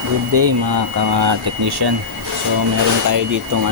Good day mga ka-technician. So meron tayo ditong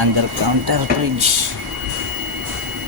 under counter fridge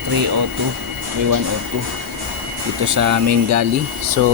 3102 dito sa main galley. So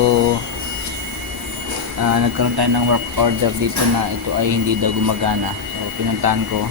nagkaroon tayo ng work order dito na ito ay hindi daw gumagana. So pinuntahan ko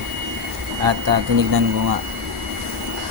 at tinignan ko nga,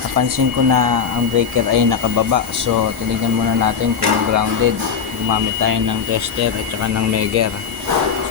napansin ko na ang breaker ay nakababa. So tinignan muna natin kung grounded. Gumamit tayo ng tester at saka ng megger.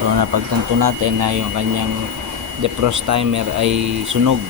So napagtanto natin na yung kanyang defrost timer ay sunog.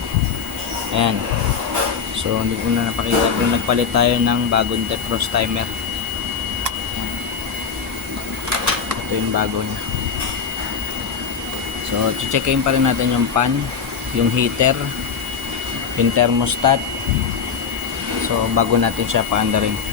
Ayan. So hindi ko na napakita pero nagpalit tayo ng bagong defrost timer. Ito yung bago niya. So checkin pa rin natin yung fan, yung heater, yung thermostat. So bago natin siya paandarin.